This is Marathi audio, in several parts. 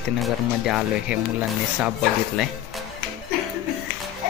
क्रांतीनगर मध्ये आलोय. हे मुलांनी साप बघितलाय.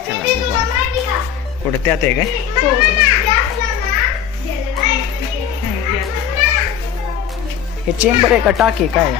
चला बघू. कुठे त्यात आहे काय? हे चेंबर आहे का टाकी काय?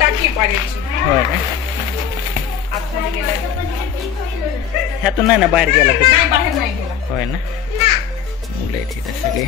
टाकी पाण्याची. होय काय? ह्यातून नाही ना बाहेर गेला कुठे? बाहेर नाही गेला. होय ना. मुलं आहेत इथे सगळे.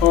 हो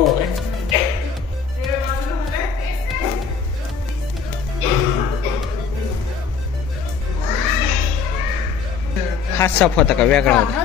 हा साप होता का वेगळा होता?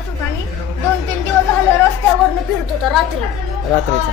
2-3 दिवस झालं रस्त्यावरनं फिरत होता रात्रीचा.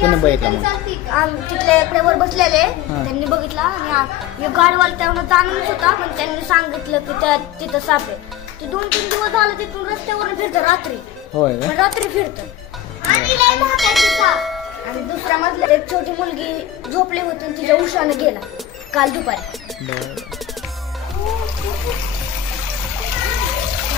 कोणी बघितला मग? तिथले वर बसलेले त्यांनी बघितला आणि गाडीवाला त्यांना जाणूनच होता, पण त्यांनी सांगितलं की त्या तिथं साप आहे. ते 2-3 दिवस झालं तिथून रस्त्यावरून फिरतं रात्री. होय का? रात्री फिरतं. आणि दुसऱ्या मधल्या एक छोटी मुलगी झोपली होती, तिच्या उशाने गेला काल दुपारी.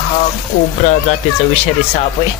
हा कोब्रा जातीचा विषारी साप आहे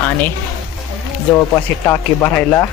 आणि जवळपास ही टाकी भरायला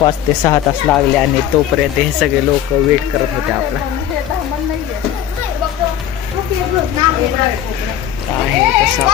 5 ते 6 तास लागले आणि तोपर्यंत हे सगळे लोक वेट करत होते आपला. आहे साप.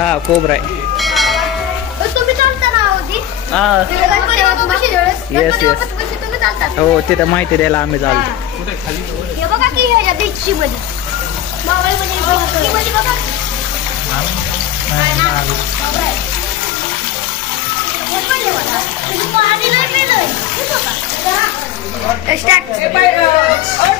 हा कोब्रा आहे. Yes yes. हो तिथं माहिती द्यायला आम्ही चालतो.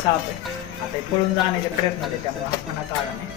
साप आहे. आता पळून जाण्याचे प्रयत्न आहे, त्यामुळे हा फणा काढा नाही.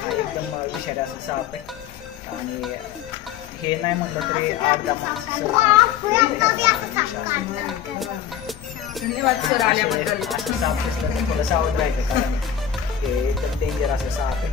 हा एकदम विषारी असं साप आहे आणि हे नाही म्हटलं तरी 8-10 माणसं धन्यवाद सर आल्याबद्दल. असं साप दिसलं तर थोडं सावध राहायचं, कारण हे एकदम डेंजर असं साप आहे.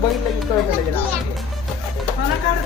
बघितलं की कळतं लगेच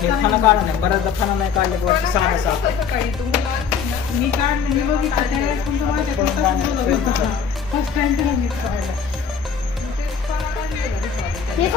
हे फणा काढा नाही. बऱ्याचदा फणा नाही काढले की वाटतं साधं साप आहे. मी काढलं, मी बघितलं त्यावेळेस पण फर्स्ट टाइम त्याला मीच काढला. हे